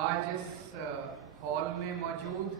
आज इस हॉल में मौजूद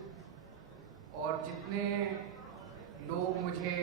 और जितने लोग मुझे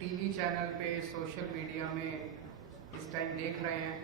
टीवी चैनल पे, सोशल मीडिया में इस टाइम देख रहे हैं,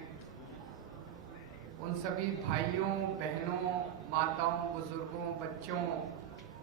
उन सभी भाइयों, बहनों, माताओं, बुजुर्गों, बच्चों,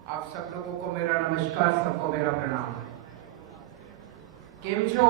आप सब लोगों को मेरा नमस्कार, सबको मेरा प्रणाम। केम छो?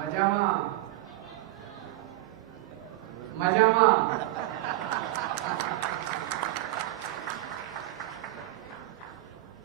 मजामा? मजामा?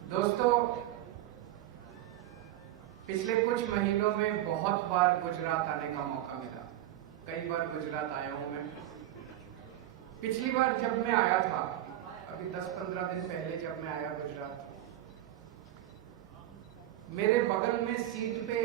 दोस्तों, पिछले कुछ महीनों में बहुत बार गुजरात आने का मौका मिला। कई बार गुजरात आया हूं मैं। पिछली बार जब मैं आया था, अभी 10-15 दिन पहले जब मैं आया गुजरात, मेरे बगल में सीट पे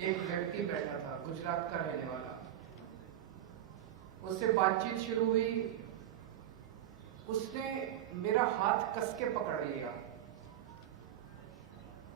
एक व्यक्ति बैठा था, गुजरात का रहने वाला। उससे बातचीत शुरू हुई। उसने मेरा हाथ कस के पकड़ लिया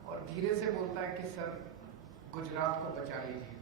और धीरे से बोलता है कि सर, गुजरात को बचा लीजिए।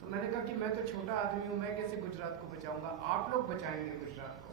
तो मैंने कहा कि मैं तो छोटा आदमी हूं, मैं कैसे गुजरात को बचाऊंगा, आप लोग बचाएंगे गुजरात को।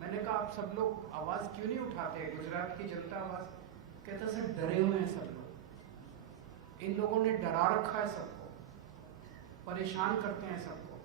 मैंने कहा आप सब लोग आवाज क्यों नहीं उठाते, गुजरात की जनता आवाज। कहता सर, डरे हुए हैं सब लोग, इन लोगों ने डरा रखा है सबको, परेशान करते हैं सबको,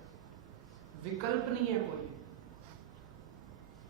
विकल्प नहीं है कोई।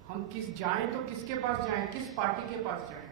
हम जाएं तो किसके पास जाएं, किस पार्टी के पास जाएं।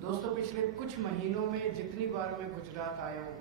दोस्तों, पिछले कुछ महीनों में जितनी बार मैं गुजरात आया हूं,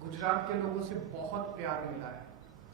गुजरात के लोगों से बहुत प्यार मिला है,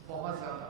बहुत ज्यादा।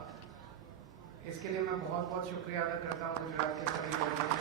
इसके लिए मैं बहुत बहुत शुक्रिया अदा करता हूं गुजरात के सभी लोगों को।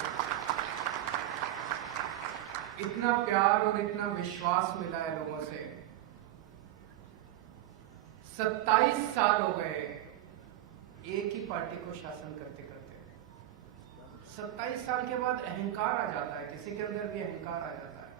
इतना प्यार और इतना विश्वास मिला है लोगों से। 27 साल हो गए एक ही पार्टी को शासन करते करते। 27 साल के बाद अहंकार आ जाता है, किसी के अंदर भी अहंकार आ जाता है।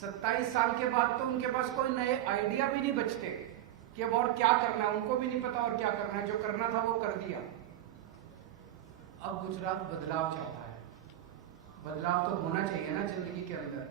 27 साल के बाद तो उनके पास कोई नए आइडिया भी नहीं बचते कि अब और क्या करना है। उनको भी नहीं पता और क्या करना है, जो करना था वो कर दिया। अब गुजरात बदलाव चाहता है। बदलाव तो होना चाहिए ना जिंदगी के अंदर।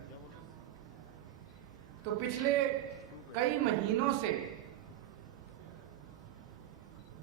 तो पिछले कई महीनों से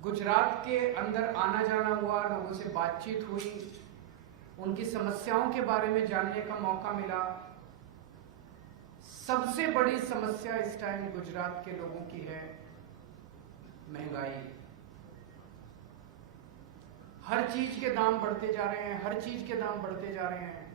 गुजरात के अंदर आना जाना हुआ, लोगों से बातचीत हुई, उनकी समस्याओं के बारे में जानने का मौका मिला। सबसे बड़ी समस्या इस टाइम गुजरात के लोगों की है महंगाई। हर चीज के दाम बढ़ते जा रहे हैं, हर चीज के दाम बढ़ते जा रहे हैं।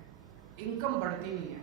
इनकम बढ़ती नहीं है,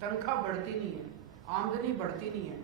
तनख्वाह बढ़ती नहीं है, आमदनी बढ़ती नहीं है,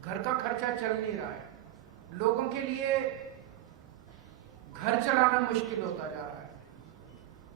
घर का खर्चा चल नहीं रहा है। लोगों के लिए घर चलाना मुश्किल होता जा रहा है।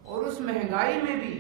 और उस महंगाई में भी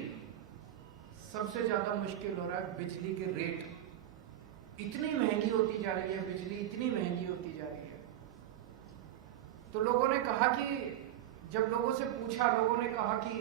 सबसे ज्यादा मुश्किल हो रहा है बिजली के रेट। इतनी महंगी होती जा रही है बिजली, इतनी महंगी होती जा रही है। तो लोगों ने कहा कि, जब लोगों से पूछा, लोगों ने कहा कि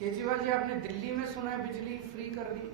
केजरीवाल जी, आपने दिल्ली में सुना है बिजली फ्री कर दी,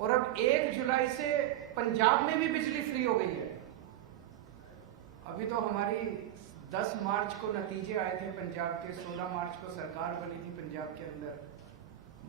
और अब 1 जुलाई से पंजाब में भी बिजली फ्री हो गई है। अभी तो हमारी 10 मार्च को नतीजे आए थे पंजाब के, 16 मार्च को सरकार बनी थी पंजाब के अंदर।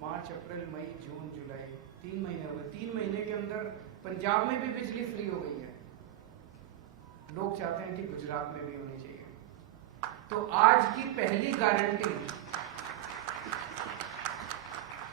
मार्च, अप्रैल, मई, जून, जुलाई, 3 महीने हो गए। 3 महीने के अंदर पंजाब में भी बिजली फ्री हो गई है। लोग चाहते हैं कि गुजरात में भी होनी चाहिए। तो आज की पहली गारंटी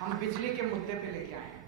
हम बिजली के मुद्दे पे लेके आए हैं।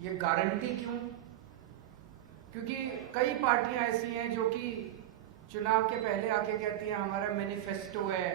ये गारंटी क्यों? क्योंकि कई पार्टियां ऐसी हैं जो कि चुनाव के पहले आके कहती हैं हमारा मैनिफेस्टो है,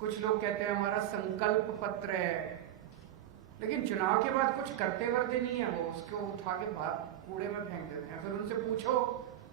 कुछ लोग कहते हैं हमारा संकल्प पत्र है, लेकिन चुनाव के बाद कुछ करते वर्ते नहीं है। वो उसको उठा के बाहर कूड़े में फेंक देते हैं। फिर उनसे पूछो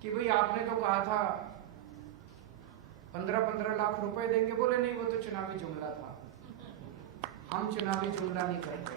कि भाई आपने तो कहा था 15-15 लाख रुपए देंगे, बोले नहीं, वो तो चुनावी जुमला था। हम चुनावी जुमला नहीं करते,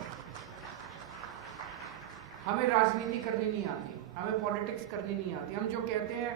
हमें राजनीति करनी नहीं आती, हमें पॉलिटिक्स करनी नहीं आती। हम जो कहते हैं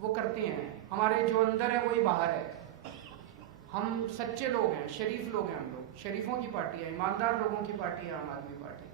वो करते हैं। हमारे जो अंदर है वही बाहर है। हम सच्चे लोग हैं, शरीफ लोग हैं। हम लोग शरीफों की पार्टी है, ईमानदार लोगों की पार्टी है आम आदमी पार्टी।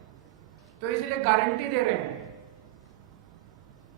तो इसलिए गारंटी दे रहे हैं।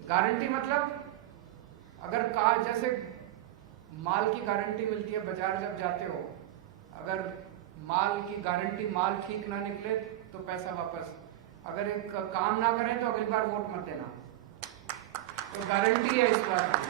गारंटी मतलब, अगर कहा जैसे माल की गारंटी मिलती है बाजार जब जाते हो, अगर माल की गारंटी, माल ठीक ना निकले तो पैसा वापस। अगर एक काम ना करें तो अगली बार वोट मत देना। तो गारंटी है इस बार की,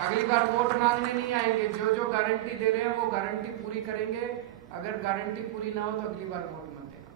अगली बार वोट मांगने नहीं आएंगे। जो जो गारंटी दे रहे हैं वो गारंटी पूरी करेंगे। अगर गारंटी पूरी ना हो तो अगली बार वोट मत देना।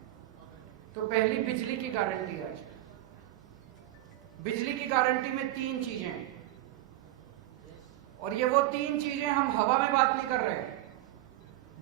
तो पहली बिजली की गारंटी है। आज बिजली की गारंटी में 3 चीजें हैं, और ये वो 3 चीजें हम हवा में बात नहीं कर रहे।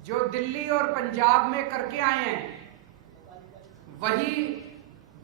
जो दिल्ली और पंजाब में करके आए हैं वही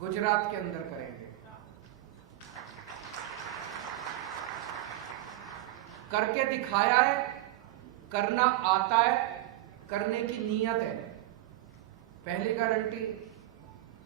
गुजरात के अंदर करेंगे। करके दिखाया है, करना आता है, करने की नीयत है। पहली गारंटी,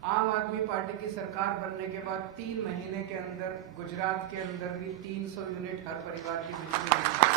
आम आदमी पार्टी की सरकार बनने के बाद 3 महीने के अंदर गुजरात के अंदर भी 300 यूनिट हर परिवार की बिजली मिलेगी।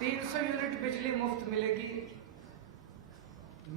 300 यूनिट बिजली मुफ्त मिलेगी।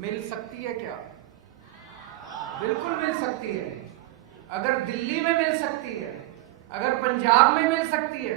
मिल सकती है क्या? बिल्कुल मिल सकती है। अगर दिल्ली में मिल सकती है, अगर पंजाब में मिल सकती है,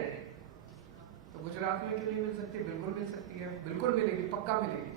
तो गुजरात में क्यों नहीं मिल सकती? बिल्कुल मिल सकती है, बिल्कुल मिलेगी, पक्का मिलेगी।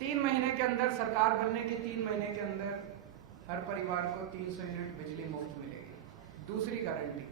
3 महीने के अंदर, सरकार बनने के 3 महीने के अंदर हर परिवार को 300 यूनिट बिजली मुफ्त मिलेगी। दूसरी गारंटी,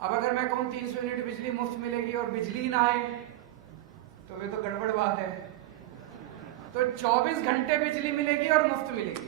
अब अगर मैं कहूं 300 यूनिट बिजली मुफ्त मिलेगी और बिजली ना आए तो वे तो गड़बड़ बात है। तो 24 घंटे बिजली मिलेगी और मुफ्त मिलेगी।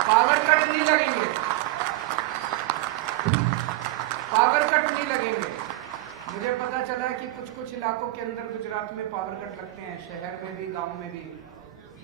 पावर कट नहीं लगेंगे, पावर कट नहीं लगेंगे। मुझे पता चला है कि कुछ इलाकों के अंदर गुजरात में पावर कट लगते हैं, शहर में भी, गांव में भी।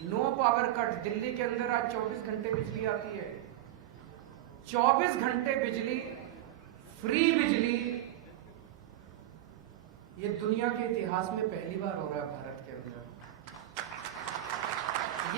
No power cut. दिल्ली के अंदर आज 24 घंटे बिजली आती है। 24 घंटे बिजली, फ्री बिजली। ये दुनिया के इतिहास में पहली बार हो रहा है भारत के अंदर।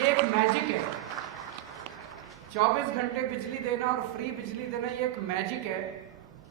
ये एक मैजिक है। 24 घंटे बिजली देना और फ्री बिजली देना, ये एक मैजिक है।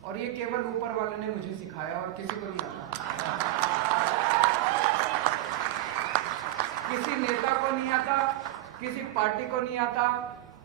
और ये केवल ऊपर वाले ने मुझे सिखाया और किसी को नहीं आता। किसी नेता को नहीं आता, किसी पार्टी को नहीं आता।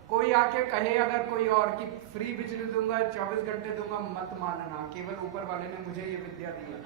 कोई आके कहे अगर कोई और कि फ्री बिजली दूंगा, 24 घंटे दूंगा, मत मानना। केवल ऊपर वाले ने मुझे ये विद्या दी है,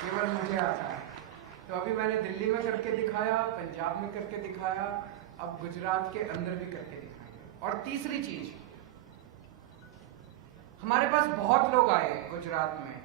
केवल मुझे आता है। तो अभी मैंने दिल्ली में करके दिखाया, पंजाब में करके दिखाया, अब गुजरात के अंदर भी करके दिखाएंगे। और तीसरी चीज, हमारे पास बहुत लोग आए गुजरात में।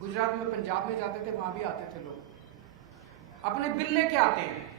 गुजरात में, पंजाब में जाते थे, वहां भी आते थे लोग, अपने बिल लेके आते हैं।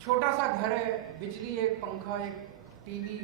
छोटा सा घर है, बिजली, एक पंखा, एक टीवी,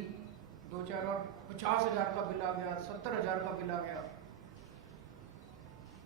2-4, और 50,000 का बिल आ गया, 70,000 का बिल आ गया।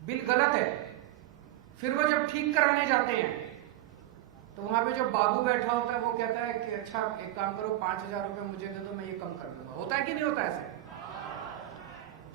बिल गलत है। फिर वो जब ठीक कराने जाते हैं तो वहां पे जो बाबू बैठा होता है वो कहता है कि अच्छा एक काम करो, 5,000 रुपए मुझे दे दो, मैं ये कम कर दूंगा। होता है कि नहीं होता ऐसे?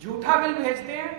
झूठा बिल भेजते हैं,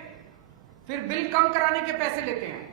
फिर बिल कम कराने के पैसे लेते हैं।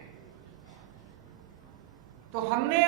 तो हमने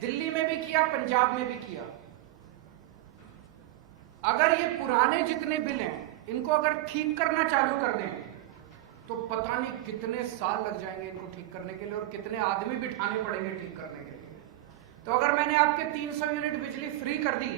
दिल्ली में भी किया, पंजाब में भी किया। अगर ये पुराने जितने बिल हैं, इनको अगर ठीक करना चालू कर दें तो पता नहीं कितने साल लग जाएंगे इनको ठीक करने के लिए, और कितने आदमी बिठाने पड़ेंगे ठीक करने के लिए। तो अगर मैंने आपके 300 यूनिट बिजली फ्री कर दी,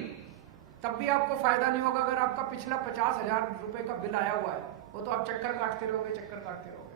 तब भी आपको फायदा नहीं होगा। अगर आपका पिछला 50,000 रुपए का बिल आया हुआ है, वो तो आप चक्कर काटते रहोगे, चक्कर काटते रहोगे।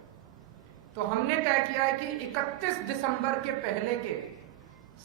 तो हमने तय किया है कि 31 दिसंबर के पहले के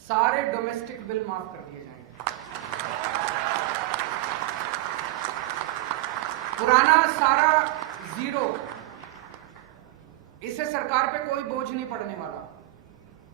सारे डोमेस्टिक बिल माफ कर दिए जाएंगे। पुराना सारा जीरो, इससे सरकार पे कोई बोझ नहीं पड़ने वाला।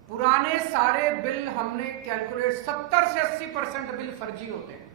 पुराने सारे बिल हमने कैलकुलेट, 70 से 80% बिल फर्जी होते हैं।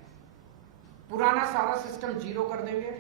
पुराना सारा सिस्टम जीरो कर देंगे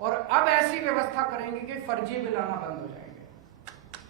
और अब ऐसी व्यवस्था करेंगे कि फर्जी बिल आना बंद हो जाएंगे।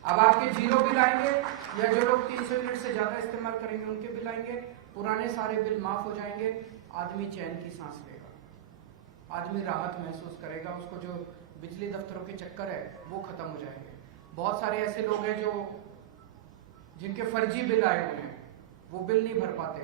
अब आपके जीरो बिल आएंगे, या जो लोग 300 यूनिट से ज्यादा इस्तेमाल करेंगे उनके बिल आएंगे। पुराने सारे बिल माफ हो जाएंगे। आदमी चैन की सांस लेगा, आदमी राहत महसूस करेगा। उसको जो बिजली दफ्तरों के चक्कर है वो खत्म हो जाएंगे। बहुत सारे ऐसे लोग हैं जो जिनके फर्जी बिल आए हुए हैं, वो बिल नहीं भर पाते,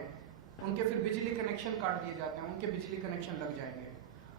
उनके फिर बिजली कनेक्शन काट दिए जाते हैं, उनके बिजली कनेक्शन लग जाएंगे।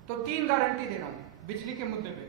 तो 3 गारंटी दे रहा हूं बिजली के मुद्दे पे।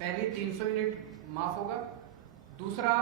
पहली 300 यूनिट माफ होगा, दूसरा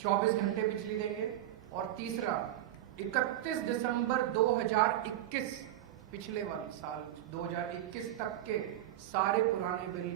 24 घंटे बिजली देंगे, और तीसरा 31 दिसंबर 2021 पिछले वाले साल 2021 तक के सारे पुराने बिल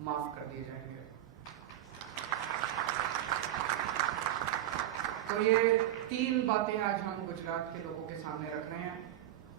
माफ कर दिए जाएंगे। तो ये 3 बातें आज हम गुजरात के लोगों के सामने रख रहे हैं।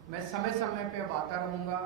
मैं समय समय पे अब आता रहूंगा,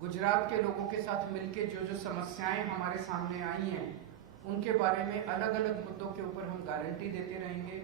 गुजरात के लोगों के साथ मिलके जो जो समस्याएं हमारे सामने आई हैं उनके बारे में अलग अलग मुद्दों के ऊपर हम गारंटी देते रहेंगे,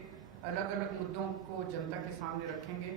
अलग अलग मुद्दों को जनता के सामने रखेंगे।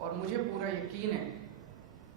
और मुझे पूरा यकीन है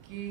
कि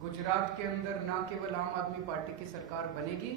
गुजरात के अंदर न केवल आम आदमी पार्टी की सरकार बनेगी,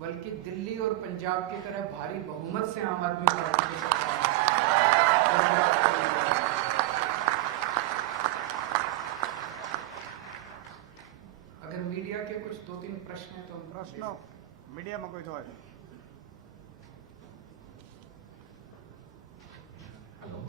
बल्कि दिल्ली और पंजाब की तरह भारी बहुमत से आम आदमी पार्टी की सरकार। अगर मीडिया के कुछ 2-3 प्रश्न हैं तो प्रश्न मीडिया में कोई હોય? हेलो,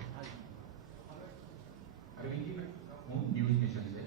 अरविंद जी, मैं हूँ न्यूज नेशन से।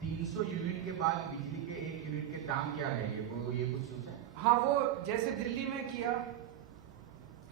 300 यूनिट के बाद बिजली के 1 यूनिट के दाम क्या रहेंगे, वो ये कुछ सोचा है? हाँ, वो जैसे दिल्ली में किया,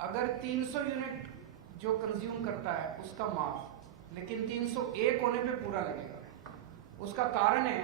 अगर 300 यूनिट जो कंज्यूम करता है उसका माफ, लेकिन 301 होने पे पूरा लगेगा। उसका कारण है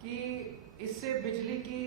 कि इससे बिजली की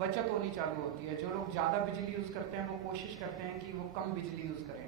बचत होनी चालू होती है। जो लोग ज्यादा बिजली यूज करते हैं वो कोशिश करते हैं कि वो कम बिजली यूज करें।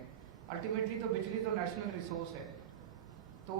अल्टीमेटली तो बिजली तो नेशनल रिसोर्स है। तो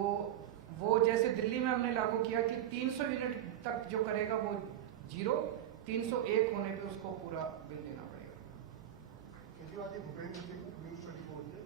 वो जैसे दिल्ली में हमने लागू किया कि 300 यूनिट तक जो करेगा वो 0, 301 होने पे उसको पूरा बिल देना पड़ेगा। केजरीवाल भूपेंद्र सिंह न्यूज 24 से,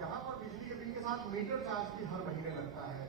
यहाँ पर बिजली के बिल के साथ मीटर चार्ज भी हर महीने लगता है,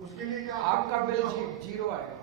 उसके लिए क्या आपका बिल 0 आएगा?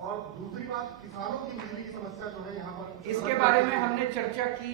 और दूसरी बात, किसानों की बिजली की समस्या जो है यहाँ पर, इसके बारे में हमने चर्चा की।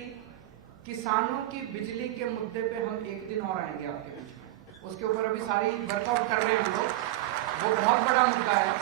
किसानों की बिजली के मुद्दे पे हम एक दिन और आएंगे आपके बीच में, उसके ऊपर अभी सारी वर्कआउट कर रहे हैं हम लोग। वो बहुत बड़ा मुद्दा है,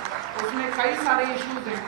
उसमें कई सारे इश्यूज हैं,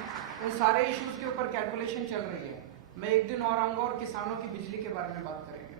उन सारे इश्यूज के ऊपर कैलकुलेशन चल रही है। मैं एक दिन और आऊंगा और किसानों की बिजली के बारे में बात करेंगे।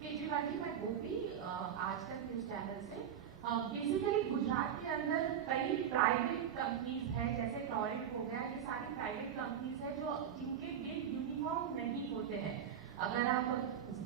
केजरीवाल जी, मैं गोपी आज तक न्यूज चैनल से। बेसिकली गुजरात के अंदर कई प्राइवेट कंपनीज हैं, जैसे टॉरेंट हो गया, ये सारी प्राइवेट कंपनीज हैं जो जिनके बिल यूनिफॉर्म नहीं होते हैं। अगर आप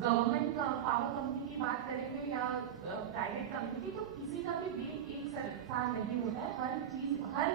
गवर्नमेंट पावर कंपनी की बात करेंगे या प्राइवेट कंपनी की, तो किसी का भी बिल एक सरकार नहीं होता है। हर चीज, हर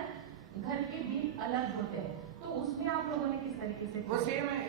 घर के बिल अलग होते हैं। तो उसमें आप लोगों ने किस तरीके से? वो सेम है।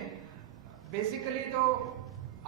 बेसिकली तो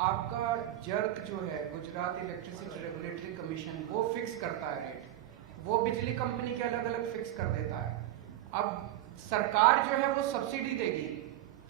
आपका जर्क जो है, गुजरात इलेक्ट्रिसिटी रेगुलेटरी कमीशन, वो फिक्स करता है रेट। वो बिजली कंपनी के अलग अलग फिक्स कर देता है। अब सरकार जो है वो सब्सिडी देगी,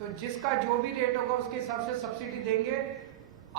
तो जिसका जो भी रेट होगा उसके हिसाब से सब्सिडी देंगे।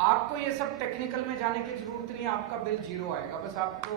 आपको ये सब टेक्निकल में जाने की जरूरत नहीं, आपका बिल 0 आएगा। बस आपको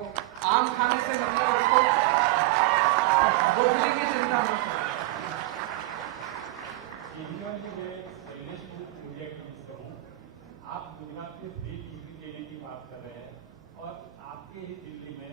आम खाने से मतलब, उसको बिजली की चिंता मत करो। आप गुजरात में फ्री बिजली देने की बात कर रहे हैं, और आपके ही दिल्ली में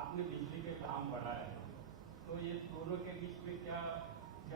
आपने बिजली के दाम बढ़ाए, तो ये दोनों के बीच में क्या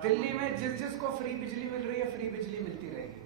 दिल्ली में जिसको फ्री बिजली मिल रही है, फ्री बिजली मिलती रहेगी,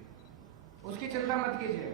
उसकी चिंता मत कीजिए।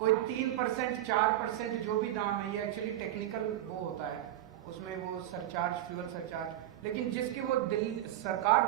कोई 3%, 4% जो भी दाम है, ये एक्चुअली टेक्निकल वो होता है, उसमें वो सरचार्ज, फ्यूल सरचार्ज। लेकिन जिसकी वो दिल्ली सरकार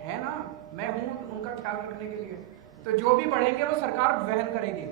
है ना, मैं हूं उनका ख्याल रखने के लिए, तो जो भी बढ़ेंगे वो सरकार वहन करेगी।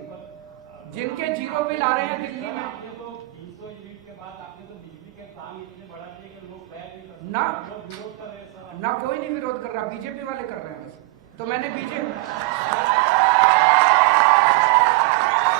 जिनके 0 बिल आ रहे हैं दिल्ली में, आपने तो 300 यूनिट के बाद आपने तो बिजली के दाम इतने बढ़ा दिए कि लोग बैठ नहीं कर सकते, ना लोग विरोध कर रहे हैं सर। ना कोई नहीं विरोध कर रहा, बीजेपी वाले कर रहे हैं बस। तो मैंने बीजेपी,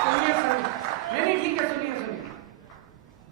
सुनिए सर, नहीं ठीक है, सुनिए।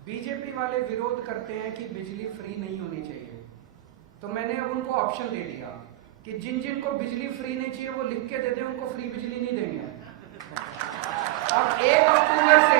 बीजेपी वाले विरोध करते हैं कि बिजली फ्री नहीं होनी चाहिए, तो मैंने अब उनको ऑप्शन दे दिया कि जिन जिन को बिजली फ्री नहीं चाहिए वो लिख के दे दें, उनको फ्री बिजली नहीं देंगे। अब 1 अक्टूबर से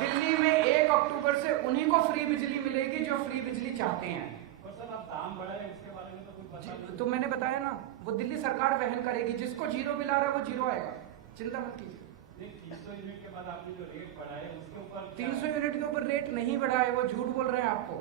दिल्ली में 1 अक्टूबर से उन्हीं को फ्री बिजली मिलेगी जो फ्री बिजली चाहते हैं। और सर आप दाम बढ़ाए, उसके बारे में तो कुछ पता नहीं। तो मैंने बताया ना, वो दिल्ली सरकार वहन करेगी। जिसको 0 बिल आ रहा है वो 0 आएगा, चिंता मत कीजिए। 300 यूनिट के बाद आपने जो रेट बढ़ाए उसके ऊपर 300 यूनिट के ऊपर रेट नहीं बढ़ा है, वो झूठ बोल रहे हैं आपको।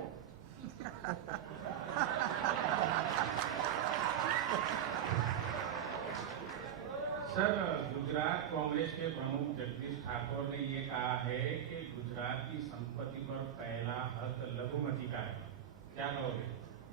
सर, गुजरात कांग्रेस के प्रमुख जगदीश ठाकुर ने ये कहा है कि गुजरात की संपत्ति पर पहला हक लघुमती का है, क्या कहोगे?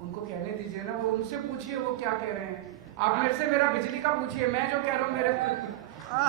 उनको कहने दीजिए ना, वो उनसे पूछिए वो क्या कह रहे हैं। आप मेरे से मेरा बिजली का पूछिए, मैं जो कह रहा हूँ मेरे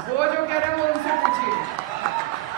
वो जो कह रहे हैं वो उनसे पूछिए।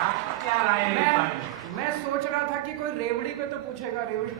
आपकी क्या राय है इस बारे में? मैं सोच रहा था कि कोई रेवड़ी पे तो पूछेगा, रेवड़ी।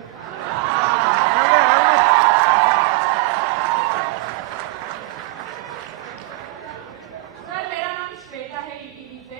सर, मेरा नाम श्वेता है ईटीवी से।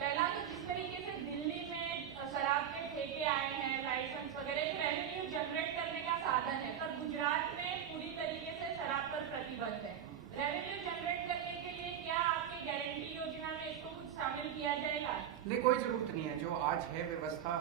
पहला तो जिस तरीके से दिल्ली में शराब के ठेके आए हैं, लाइसेंस वगैरह, एक रेवेन्यू जनरेट करने का साधन है, पर गुजरात में पूरी तरीके से शराब पर प्रतिबंध है। रेवेन्यू जनरेट करने के लिए क्या आपकी गारंटी योजना में इसको कुछ शामिल किया जाएगा? नहीं, कोई जरूरत नहीं है। जो आज है व्यवस्था,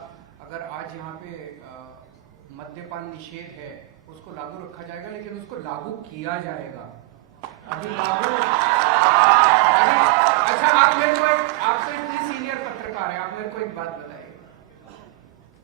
अगर आज यहाँ पे मद्यपान निषेध है उसको लागू रखा जाएगा, लेकिन उसको लागू किया जाएगा। अभी लागू अच्छा, आप तो इतने सीनियर पत्रकार हैं, आप मेरे को एक बात बताइए।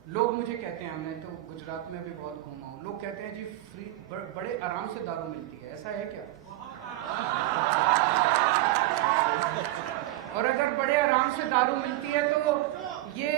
लोग मुझे कहते हैं, मैं तो गुजरात में भी बहुत घूमा हूँ, लोग कहते हैं जी फ्री बड़े आराम से दारू मिलती है, ऐसा है क्या? और अगर बड़े आराम से दारू मिलती है तो ये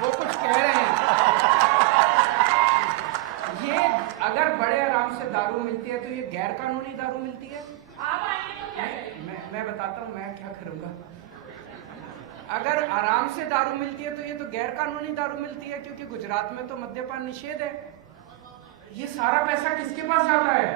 वो कुछ कह रहे हैं, ये अगर बड़े आराम से दारू मिलती है तो ये गैर कानूनी दारू मिलती है। आप आएंगे तो क्या करेंगे? मैं बताता हूँ मैं क्या करूंगा। अगर आराम से दारू मिलती है तो ये तो गैर कानूनी दारू मिलती है, क्योंकि गुजरात में तो मद्यपान निषेध है। ये सारा पैसा किसके पास जाता है?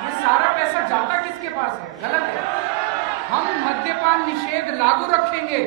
ये सारा पैसा जाता किसके पास है? गलत है। हम मद्यपान निषेध लागू रखेंगे,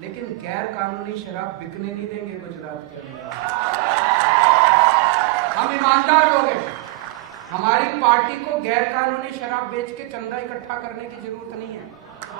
लेकिन गैर कानूनी शराब बिकने नहीं देंगे गुजरात के अंदर। हम ईमानदार लोग हैं। हमारी पार्टी को गैर कानूनी शराब बेच के चंदा इकट्ठा करने की जरूरत नहीं है।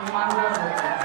ईमानदार लोग हैं।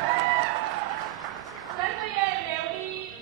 सर, तो ये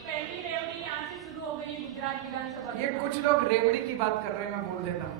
पहली रेवड़ी यहाँ से शुरू हो गई गुजरात विधानसभा। ये कुछ लोग रेवड़ी की बात कर रहे हैं, मैं बोल देता हूं।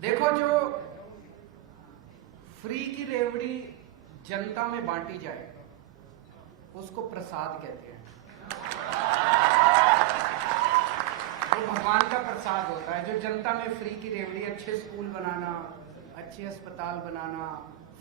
देखो, जो फ्री की रेवड़ी जनता में बांटी जाए उसको प्रसाद कहते हैं। वो भगवान का प्रसाद होता है। जो जनता में फ्री की रेवड़ी, अच्छे स्कूल बनाना, अच्छे अस्पताल बनाना,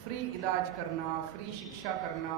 फ्री इलाज करना, फ्री शिक्षा करना,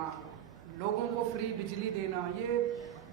लोगों को फ्री बिजली देना, ये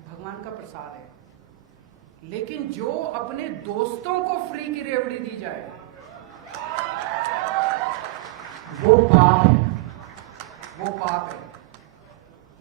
भगवान का प्रसाद है। लेकिन जो अपने दोस्तों को फ्री की रेवड़ी दी जाए वो पाप है, वो पाप है।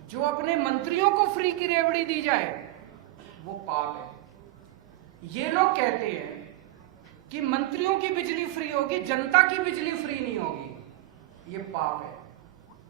जो अपने मंत्रियों को फ्री की रेवड़ी दी जाए वो पाप है। ये लोग कहते हैं कि मंत्रियों की बिजली फ्री होगी, जनता की बिजली फ्री नहीं होगी, ये पाप है।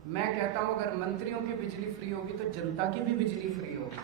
मैं कहता हूं अगर मंत्रियों की बिजली फ्री होगी तो जनता की भी बिजली फ्री होगी।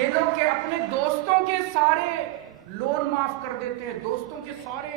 ये लोग के अपने दोस्तों के सारे लोन माफ कर देते हैं, दोस्तों के सारे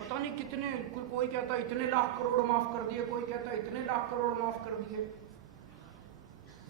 पता नहीं कितने, कोई कहता है इतने लाख करोड़ माफ कर दिए, कोई कहता है इतने लाख करोड़ माफ कर दिए।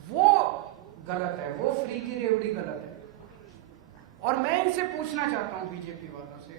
वो गलत है, वो फ्री की रेवड़ी गलत है। और मैं इनसे पूछना चाहता हूं बीजेपी वालों से,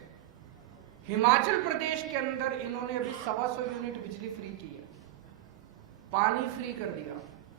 हिमाचल प्रदेश के अंदर इन्होंने अभी 125 यूनिट बिजली फ्री की है, पानी फ्री कर दिया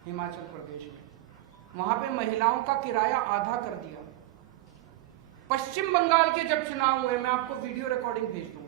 हिमाचल प्रदेश में, वहां पे महिलाओं का किराया आधा कर दिया। पश्चिम बंगाल के जब चुनाव हुए, मैं आपको वीडियो रिकॉर्डिंग भेज दूंगा,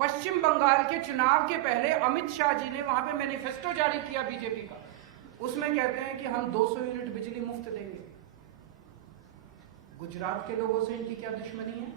पश्चिम बंगाल के चुनाव के पहले अमित शाह जी ने वहां पे मैनिफेस्टो जारी किया बीजेपी का, उसमें कहते हैं कि हम 200 यूनिट बिजली मुफ्त देंगे। गुजरात के लोगों से इनकी क्या दुश्मनी है?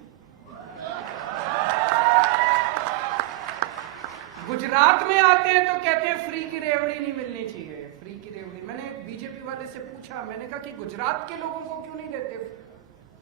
गुजरात में आते हैं तो कहते हैं फ्री की रेवड़ी नहीं मिलनी चाहिए, फ्री की रेवड़ी। मैंने बीजेपी वाले से पूछा, मैंने कहा कि गुजरात के लोगों को क्यों नहीं देते?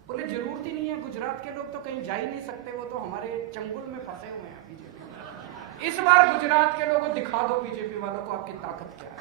बोले जरूरत ही नहीं है, गुजरात के लोग तो कहीं जा ही नहीं सकते, वो तो हमारे चंगुल में फंसे हुए हैं बीजेपी। इस बार गुजरात के लोगों को दिखा दो बीजेपी वालों को आपकी ताकत क्या है।